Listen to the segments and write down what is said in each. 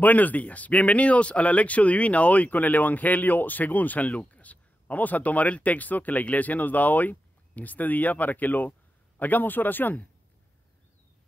Buenos días, bienvenidos a la Lección Divina hoy con el Evangelio según San Lucas. Vamos a tomar el texto que la iglesia nos da hoy, en este día, para que lo hagamos oración.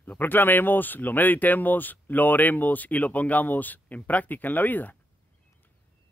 Lo proclamemos, lo meditemos, lo oremos y lo pongamos en práctica en la vida.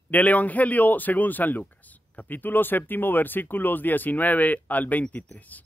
Del Evangelio según San Lucas, capítulo 7, versículos 19 al 23.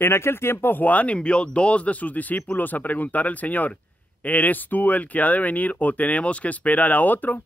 En aquel tiempo Juan envió 2 de sus discípulos a preguntar al Señor: ¿eres tú el que ha de venir o tenemos que esperar a otro?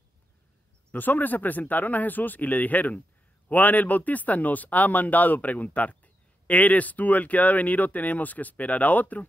Los hombres se presentaron a Jesús y le dijeron: Juan el Bautista nos ha mandado preguntarte: ¿eres tú el que ha de venir o tenemos que esperar a otro?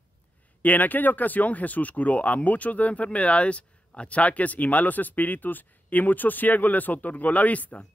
Y en aquella ocasión Jesús curó a muchos de enfermedades, achaques y malos espíritus, y muchos ciegos les otorgó la vista.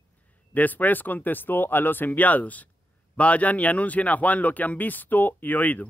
Después contestó a los enviados: vayan y anuncien a Juan lo que han visto y oído.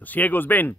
Los ciegos ven,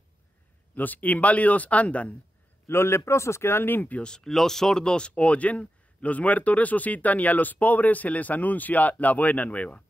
los inválidos andan, los leprosos quedan limpios, los sordos oyen, los muertos resucitan y a los pobres se les anuncia la buena nueva.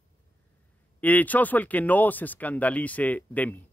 Y dichoso el que no se escandalice de mí.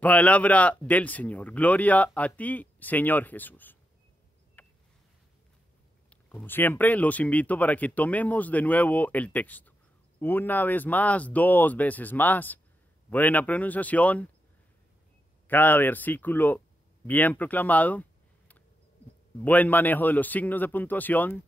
Palabra del Señor. Gloria a ti, Señor Jesús. Como siempre, los invito para que tomemos de nuevo el texto. Una vez más, 2 veces más. Buena pronunciación. Cada versículo bien proclamado, buen manejo de los signos de puntuación.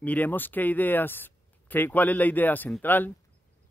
Miremos cuál es la idea central,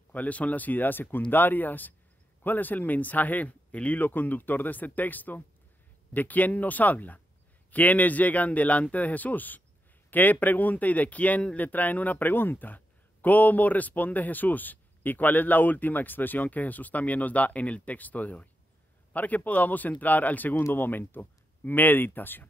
cuáles son las ideas secundarias, cuál es el mensaje, el hilo conductor de este texto, de quién nos habla, quiénes llegan delante de Jesús, qué pregunta y de quién le traen una pregunta, cómo responde Jesús y cuál es la última expresión que Jesús también nos da en el texto de hoy, para que podamos entrar al segundo momento, meditación.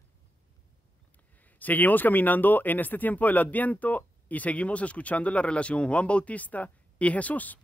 Seguimos caminando en este tiempo del Adviento y seguimos escuchando la relación Juan Bautista y Jesús.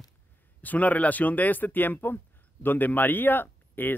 Es una relación de este tiempo donde María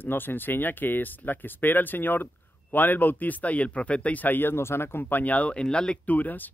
nos enseña que es la que espera al Señor. Juan el Bautista y el profeta Isaías nos han acompañado en las lecturas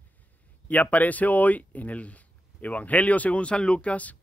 y aparece hoy en el Evangelio según San Lucas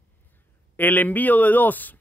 el envío de 2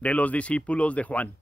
de los discípulos de Juan.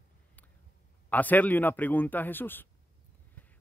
Hacerle una pregunta a Jesús.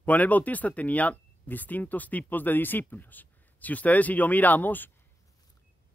Juan el Bautista tenía distintos tipos de discípulos. Si ustedes y yo miramos,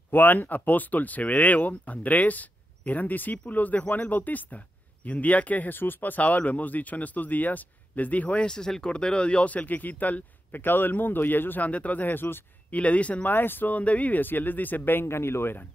Juan, apóstol, Zebedeo, Andrés, eran discípulos de Juan el Bautista. Y un día que Jesús pasaba, lo hemos dicho en estos días, les dijo: ese es el Cordero de Dios, el que quita el pecado del mundo. Y ellos se van detrás de Jesús y le dicen: Maestro, ¿dónde vives? Y él les dice: vengan y lo verán.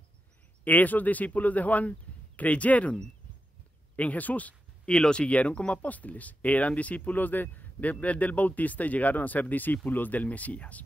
Esos discípulos de Juan creyeron en Jesús y lo siguieron como apóstoles. Eran discípulos del Bautista y llegaron a ser discípulos del Mesías.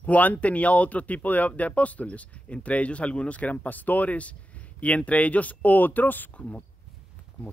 Juan tenía otro tipo de apóstoles, entre ellos algunos que eran pastores y entre ellos otros, como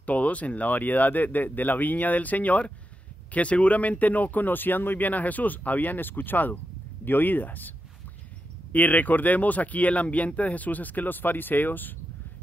todos en la variedad de la viña del Señor, que seguramente no conocían muy bien a Jesús, habían escuchado de oídas. Y recordemos aquí el ambiente de Jesús es que los fariseos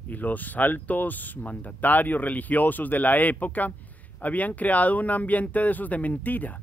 y los altos mandatarios religiosos de la época habían creado un ambiente de esos de mentira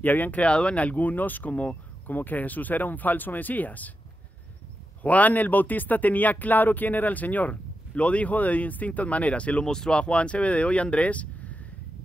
y habían creado en algunos como que Jesús era un falso Mesías. Juan el Bautista tenía claro quién era el Señor, lo dijo de distintas maneras, se lo mostró a Juan, Zebedeo y Andrés,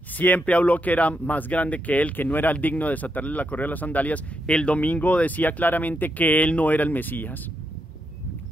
siempre habló que era más grande que él, que no era el digno de desatarle la correa de las sandalias. El domingo decía claramente que él no era el Mesías.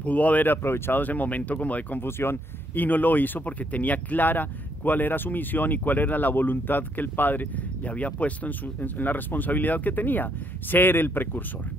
Pudo haber aprovechado ese momento como de confusión y no lo hizo porque tenía clara cuál era su misión y cuál era la voluntad que el Padre le había puesto en la responsabilidad que tenía, ser el precursor.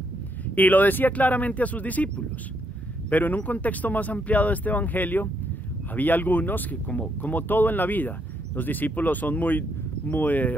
Y lo decía claramente a sus discípulos. Pero en un contexto más ampliado de este Evangelio, había algunos que, como todo en la vida, los discípulos son muy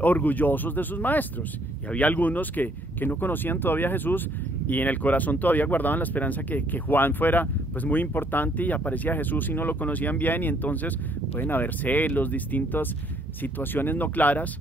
orgullosos de sus maestros. Y había algunos que no conocían todavía a Jesús y en el corazón todavía guardaban la esperanza que Juan fuera pues muy importante y aparecía Jesús y no lo conocían bien, y entonces pueden haber celos, distintas situaciones no claras.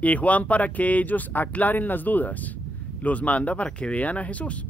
Y Juan, para que ellos aclaren las dudas, los manda para que vean a Jesús.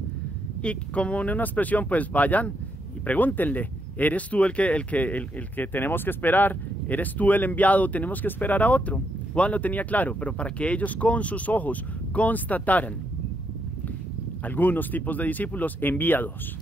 Y como en una expresión, pues vayan y pregúntenle: ¿eres tú el que tenemos que esperar? ¿Eres tú el enviado? ¿Tenemos que esperar a otro? Juan lo tenía claro, pero para que ellos con sus ojos constataran. Algunos tipos de discípulos envía 2.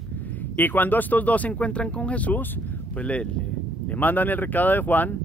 Y cuando estos 2 se encuentran con Jesús, pues le mandan el recado de Juan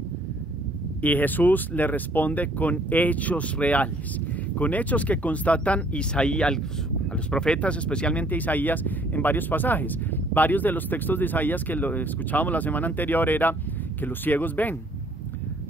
Y Jesús le responde con hechos reales, con hechos que constatan Isaías, a los profetas, especialmente Isaías, en varios pasajes. Varios de los textos de Isaías que lo escuchábamos la semana anterior era que los ciegos ven,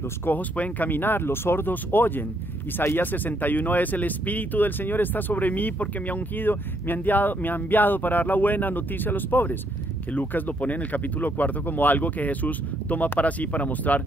los cojos pueden caminar, los sordos oyen. Isaías 61 es: el Espíritu del Señor está sobre mí porque me ha ungido, me ha enviado para dar la buena noticia a los pobres. Que Lucas lo pone en el capítulo 4 como algo que Jesús toma para sí para mostrar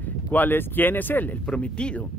quién es Él, el prometido,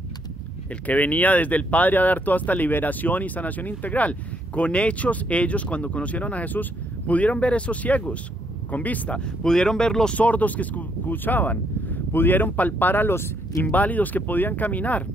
el que venía desde el Padre a dar toda esta liberación y sanación integral. Con hechos, ellos cuando conocieron a Jesús pudieron ver esos ciegos con vista, pudieron ver los sordos que escuchaban, pudieron palpar a los inválidos que podían caminar.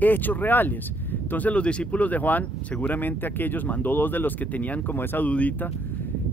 Hechos reales. Entonces los discípulos de Juan, seguramente aquellos, mandó dos de los que tenían como esa dudita,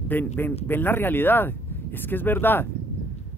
ven la realidad, es que es verdad.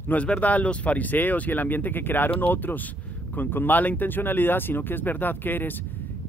No es verdad los fariseos y el ambiente que crearon otros con mala intencionalidad, sino que es verdad que eres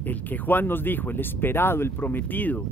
el que Juan nos dijo, el esperado, el prometido,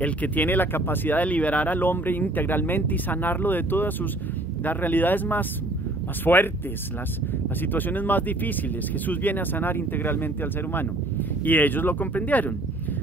el que tiene la capacidad de liberar al hombre integralmente y sanarlo de todas las realidades más fuertes, las situaciones más difíciles. Jesús viene a sanar integralmente al ser humano y ellos lo comprendieron.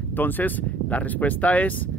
Entonces la respuesta es: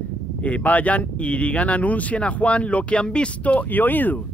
vayan y digan, anuncien a Juan lo que han visto y oído.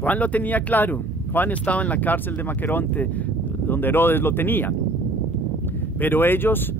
Juan lo tenía claro. Juan estaba en la cárcel de Maqueronte, donde Herodes lo tenía. Pero ellos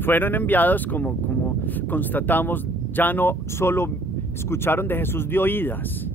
fueron enviados, como constatamos, ya no solo escucharon de Jesús de oídas.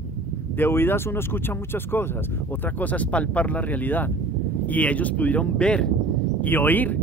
De oídas uno escucha muchas cosas, otra cosa es palpar la realidad. Y ellos pudieron ver y oír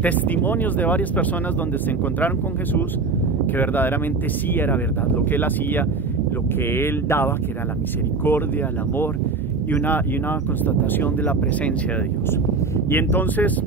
testimonios de varias personas donde se encontraron con Jesús, que verdaderamente sí era verdad, lo que Él hacía, lo que Él daba, que era la misericordia, el amor y una constatación de la presencia de Dios. Y entonces,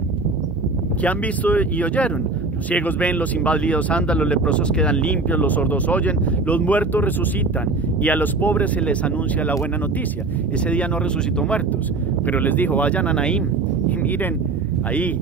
¿qué han visto y oyeron? Los ciegos ven, los inválidos andan, los leprosos quedan limpios, los sordos oyen, los muertos resucitan y a los pobres se les anuncia la buena noticia. Ese día no resucitó muertos, pero les dijo, vayan a Naín y miren ahí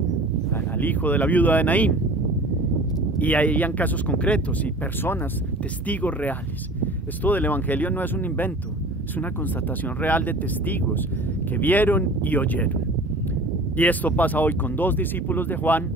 al hijo de la viuda de Naín. Y ahí habían casos concretos y personas, testigos reales. Esto del Evangelio no es un invento, es una constatación real de testigos que vieron y oyeron. Y esto pasa hoy con dos discípulos de Juan,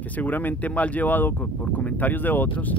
que seguramente mal llevado por comentarios de otros,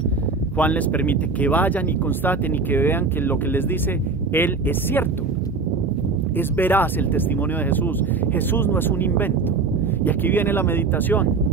Juan les permite que vayan y constaten y que vean que lo que les dice Él es cierto. Es veraz el testimonio de Jesús. Jesús no es un invento. Y aquí viene la meditación.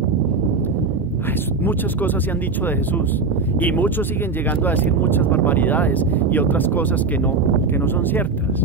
Muchas cosas se han dicho de Jesús y muchos siguen llegando a decir muchas barbaridades y otras cosas que no son ciertas.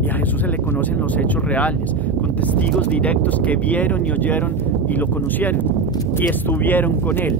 Y a Jesús se le conocen los hechos reales, con testigos directos que vieron y oyeron y lo conocieron y estuvieron con Él.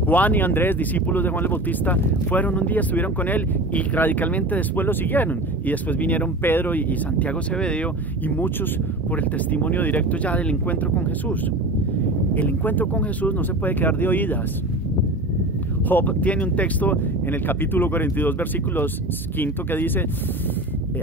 Juan y Andrés, discípulos de Juan el Bautista, fueron un día, estuvieron con Él y radicalmente después lo siguieron. Y después vinieron Pedro y Santiago Zebedeo y muchos por el testimonio directo ya del encuentro con Jesús. El encuentro con Jesús no se puede quedar de oídas. Job tiene un texto en el capítulo 42, versículos 5 que dice: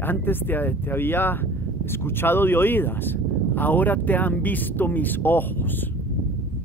antes te había escuchado de oídas, ahora te han visto mis ojos.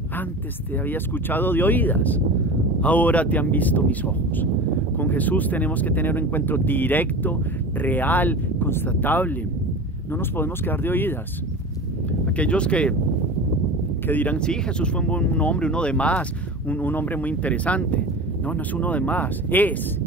Antes te había escuchado de oídas, ahora te han visto mis ojos. Con Jesús tenemos que tener un encuentro directo, real, constatable. No nos podemos quedar de oídas. Aquellos que dirán, sí, Jesús fue un hombre, uno de más, un hombre muy interesante. No es uno de más, es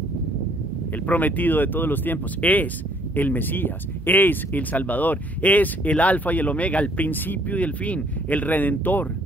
el prometido de todos los tiempos, es el Mesías, es el Salvador, es el Alfa y el Omega, el principio y el fin, el Redentor.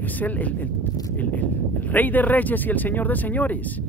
Es el Rey de Reyes y el Señor de Señores.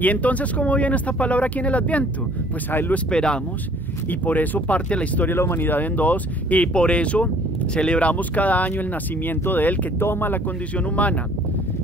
Y entonces, ¿cómo viene esta palabra aquí en el Adviento? Pues a Él lo esperamos y por eso parte la historia de la humanidad en dos y por eso celebramos cada año el nacimiento de Él, que toma la condición humana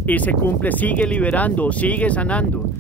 y se cumple, sigue liberando, sigue sanando,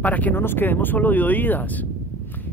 para que no nos quedemos solo de oídas.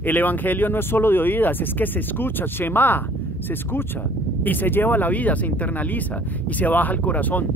El Evangelio no es solo de oídas, es que se escucha, Shema, se escucha y se lleva a la vida, se internaliza y se baja al corazón.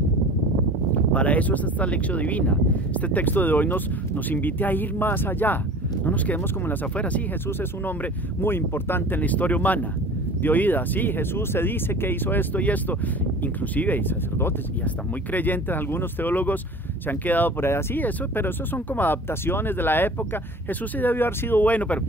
Para eso es esta lección divina. Este texto de hoy nos invita a ir más allá. No nos quedemos como en las afueras. Sí, Jesús es un hombre muy importante en la historia humana. De oídas, sí, Jesús se dice que hizo esto y esto. Inclusive hay sacerdotes y hasta muy creyentes, algunos teólogos se han quedado por ahí así, pero eso son como adaptaciones de la época. Jesús sí debió haber sido bueno, pero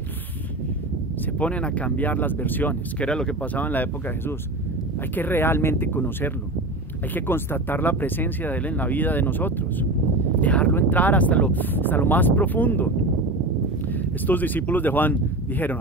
se ponen a cambiar las versiones, que era lo que pasaba en la época de Jesús. Hay que realmente conocerlo, hay que constatar la presencia de Él en la vida de nosotros, dejarlo entrar hasta lo más profundo. Estos discípulos de Juan dijeron,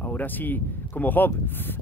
ahora sí, como Job,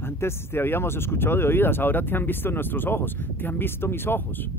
antes te habíamos escuchado de oídas, ahora te han visto nuestros ojos, te han visto mis ojos.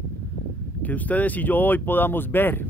Que ustedes y yo hoy podamos ver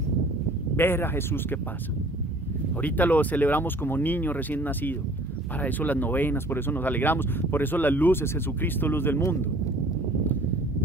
a Jesús que pasa. Ahorita lo celebramos como niño recién nacido, para eso las novenas, por eso nos alegramos, por eso las luces, Jesucristo, luz del mundo.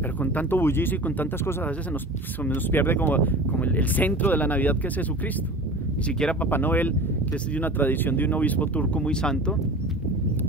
Pero con tanto bullicio y con tantas cosas a veces se nos pierde como el centro de la Navidad, que es Jesucristo. Ni siquiera Papá Noel, que es de una tradición de un obispo turco muy santo,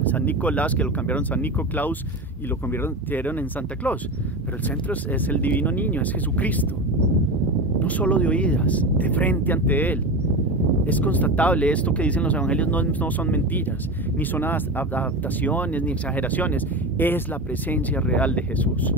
San Nicolás, que lo cambiaron San Nicoclaus y lo convirtieron en Santa Claus. Pero el centro es el divino niño, es Jesucristo. No solo de oídas, de frente ante Él. Es constatable, esto que dicen los evangelios no son mentiras, ni son adaptaciones, ni exageraciones. Es la presencia real de Jesús.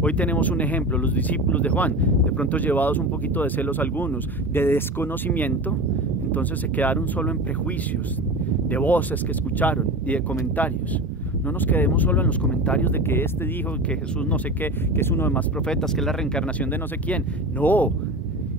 Hoy tenemos un ejemplo, los discípulos de Juan, de pronto llevados un poquito de celos algunos, de desconocimiento, entonces se quedaron solo en prejuicios, de voces que escucharon y de comentarios. No nos quedemos solo en los comentarios de que este dijo que Jesús no sé qué, que es uno de más profetas, que es la reencarnación de no sé quién. No,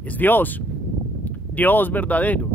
es Dios, Dios verdadero.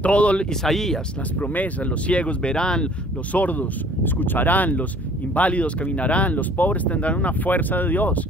Todo Isaías, las promesas, los ciegos verán, los sordos escucharán, los inválidos caminarán, los pobres tendrán una fuerza de Dios.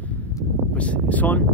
Pues son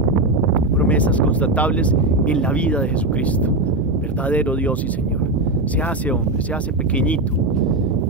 promesas constatables en la vida de Jesucristo, verdadero Dios y Señor. Se hace hombre, se hace pequeñito.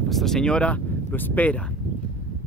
Nuestra Señora lo espera.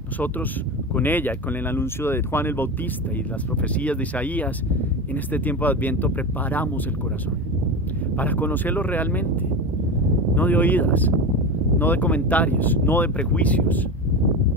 Nosotros con ella y con el anuncio de Juan el Bautista y las profecías de Isaías, en este tiempo de Adviento preparamos el corazón para conocerlo realmente, no de oídas, no de comentarios, no de prejuicios,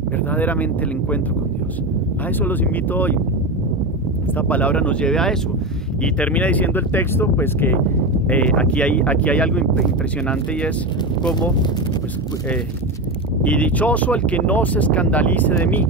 verdaderamente el encuentro con Dios. A eso los invito hoy. Esta palabra nos lleve a eso. Y termina diciendo el texto, pues que aquí hay algo impresionante, y es como, y dichoso el que no se escandalice de mí.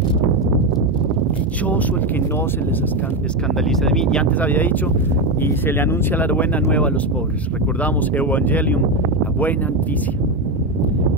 Dichoso el que no se les escandalice de mí. Y antes había dicho, y se le anuncia la buena nueva a los pobres. Recordamos, Evangelium, la buena noticia.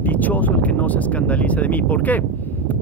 Dichoso el que no se escandalice de mí. ¿Por qué?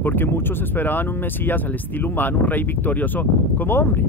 Porque muchos esperaban un Mesías al estilo humano, un rey victorioso como hombre.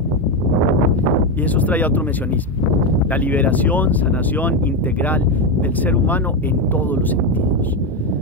Y eso traía otro mesianismo. La liberación, sanación integral del ser humano en todos los sentidos.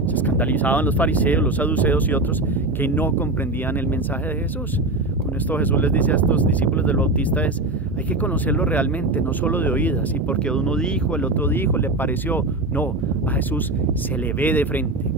Se escandalizaban los fariseos, los saduceos y otros que no comprendían el mensaje de Jesús. Con esto Jesús les dice a estos discípulos del Bautista hay que conocerlo realmente, no solo de oídas, y porque uno dijo, el otro dijo, le pareció. No, a Jesús se le ve de frente.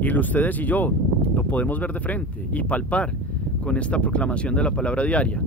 Y ustedes y yo lo podemos ver de frente y palpar con esta proclamación de la palabra diaria,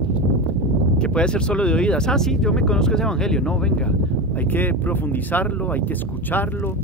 que puede ser solo de oídas. Sí, yo me conozco ese evangelio. No, venga, hay que profundizarlo, hay que escucharlo,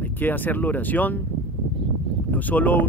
hay que hacerlo oración. No solo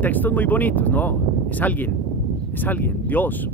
textos muy bonitos, no, es alguien, Dios,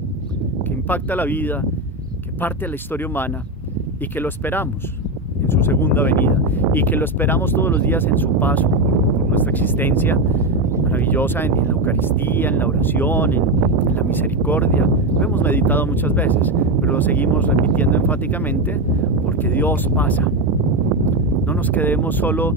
que impacta la vida, que parte de la historia humana y que lo esperamos en su segunda venida y que lo esperamos todos los días en su paso por nuestra existencia maravillosa en la Eucaristía, en la oración, en la misericordia. Lo hemos meditado muchas veces, pero lo seguimos repitiendo enfáticamente porque Dios pasa. No nos quedemos solo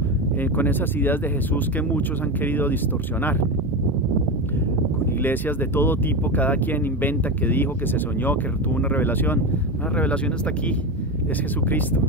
con esas ideas de Jesús que muchos han querido distorsionar. Con iglesias de todo tipo, cada quien inventa que dijo, que se soñó, que tuvo una revelación. La revelación está aquí, es Jesucristo.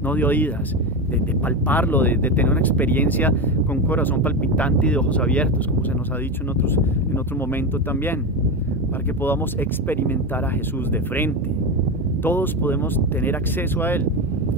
No de oídas, de palparlo, de tener una experiencia con corazón palpitante y de ojos abiertos, como se nos ha dicho en otro momento también, para que podamos experimentar a Jesús de frente. Todos podemos tener acceso a Él.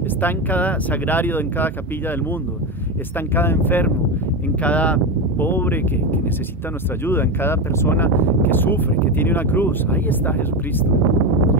Está en cada sagrario, en cada capilla del mundo. Está en cada enfermo, en cada pobre que necesita nuestra ayuda, en cada persona que sufre, que tiene una cruz. Ahí está Jesucristo.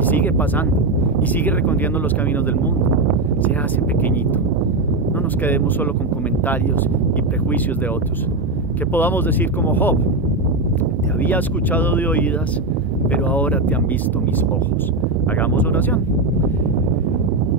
Y sigue pasando, y sigue recorriendo los caminos del mundo. Se hace pequeñito. No nos quedemos solo con comentarios y prejuicios de otros. Que podamos decir como Job: te había escuchado de oídas, pero ahora te han visto mis ojos. Hagamos oración.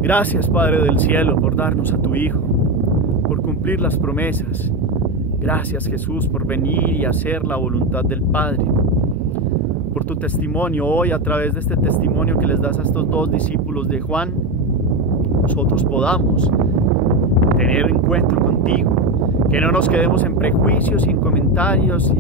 Gracias, Padre del cielo, por darnos a tu Hijo, por cumplir las promesas. Gracias, Jesús, por venir y hacer la voluntad del Padre. Por tu testimonio hoy, a través de este testimonio que les das a estos dos discípulos de Juan, nosotros podamos tener encuentro contigo Que no nos quedemos en prejuicios y en comentarios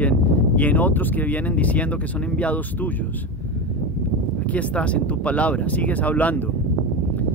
y en otros que vienen diciendo que son enviados tuyos. Aquí estás en tu palabra, sigues hablando,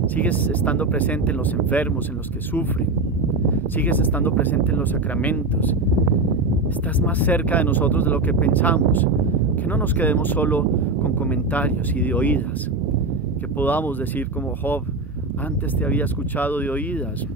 sigues estando presente en los enfermos, en los que sufren, sigues estando presente en los sacramentos. Estás más cerca de nosotros de lo que pensamos. Que no nos quedemos solo con comentarios y de oídas. Que podamos decir como Job: antes te había escuchado de oídas,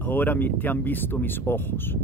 ahora te han visto mis ojos.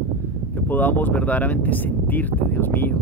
Que podamos verdaderamente sentirte, Dios mío.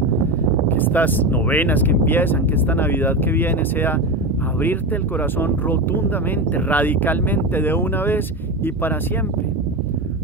Que estas novenas que empiezan, que esta Navidad que viene sea abrirte el corazón rotundamente, radicalmente, de una vez y para siempre.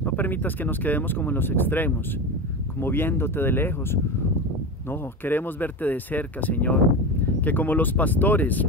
No permitas que nos quedemos como en los extremos, como viéndote de lejos. No, queremos verte de cerca, Señor. Que como los pastores,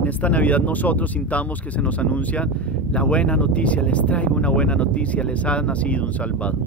en esta Navidad nosotros sintamos que se nos anuncia la buena noticia. Les traigo una buena noticia, les ha nacido un Salvador.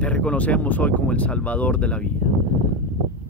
Te reconocemos hoy como el Salvador de la vida.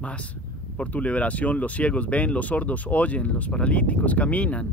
Más por tu liberación, los ciegos ven, los sordos oyen, los paralíticos caminan.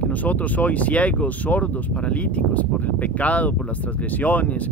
Que nosotros hoy, ciegos, sordos, paralíticos, por el pecado, por las transgresiones,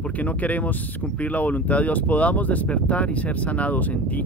porque no queremos cumplir la voluntad de Dios, podamos despertar y ser sanados en ti.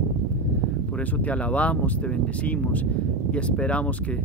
Por eso te alabamos, te bendecimos y esperamos que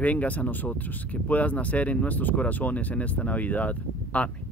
vengas a nosotros, que puedas nacer en nuestros corazones en esta Navidad. Amén.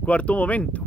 Cuarto momento.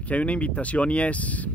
Aquí hay una invitación y es: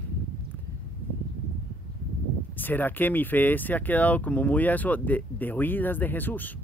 ¿será que mi fe se ha quedado como muy a eso de oídas de Jesús?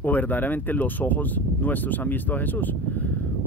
¿O verdaderamente los ojos nuestros han visto a Jesús?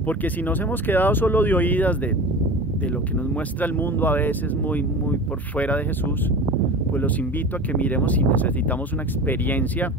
Porque si nos hemos quedado solo de oídas de lo que nos muestra el mundo a veces muy por fuera de Jesús, pues los invito a que miremos si necesitamos una experiencia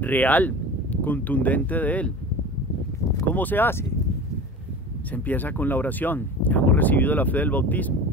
real, contundente de Él. ¿Cómo se hace? Se empieza con la oración. Ya hemos recibido la fe del bautismo.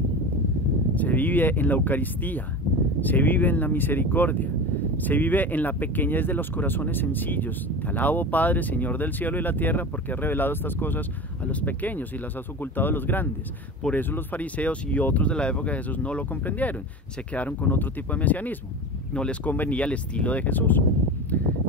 Se vive en la Eucaristía, se vive en la misericordia, se vive en la pequeñez de los corazones sencillos. Te alabo, Padre, Señor del cielo y la tierra, porque has revelado estas cosas a los pequeños y las has ocultado a los grandes. Por eso los fariseos y otros de la época de Jesús no lo comprendieron. Se quedaron con otro tipo de mesianismo. No les convenía el estilo de Jesús.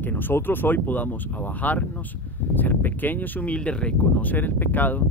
Que nosotros hoy podamos abajarnos, ser pequeños y humildes, reconocer el pecado,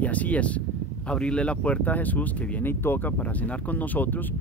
y así es, abrirle la puerta a Jesús, que viene y toca para cenar con nosotros.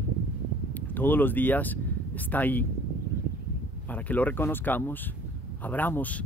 Todos los días está ahí, para que lo reconozcamos, abramos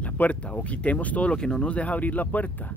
la puerta o quitemos todo lo que no nos deja abrir la puerta,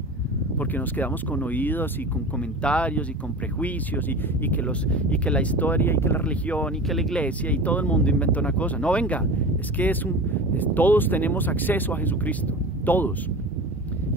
porque nos quedamos con oídos y con comentarios y con prejuicios y que la historia y que la religión y que la iglesia y todo el mundo inventa una cosa. No, venga, es que todos tenemos acceso a Jesucristo, todos.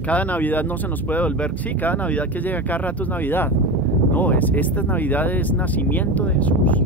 Cada Navidad no se nos puede volver, sí, cada Navidad que llega cada rato es Navidad. No, esta Navidad es nacimiento de Jesús.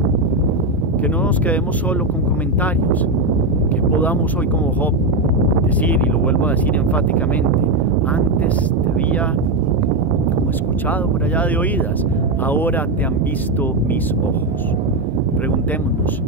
Que no nos quedemos solo con comentarios, que podamos hoy como Job decir, y lo vuelvo a decir enfáticamente: antes te había como escuchado por allá de oídas, ahora te han visto mis ojos. Preguntémonos: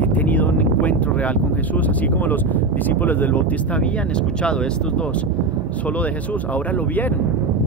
¿he tenido un encuentro real con Jesús? Así como los discípulos del Bautista habían escuchado, estos dos, solo de Jesús, ahora lo vieron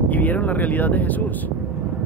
y vieron la realidad de Jesús.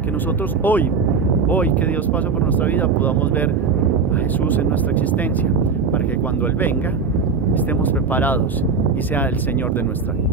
Que nosotros hoy que Dios pasa por nuestra vida, podamos ver a Jesús en nuestra existencia, para que cuando Él venga estemos preparados y sea el Señor de nuestra vida.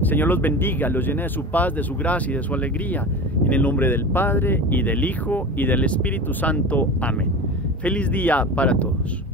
El Señor los bendiga, los llene de su paz, de su gracia y de su alegría, en el nombre del Padre y del Hijo y del Espíritu Santo. Amén. Feliz día para todos.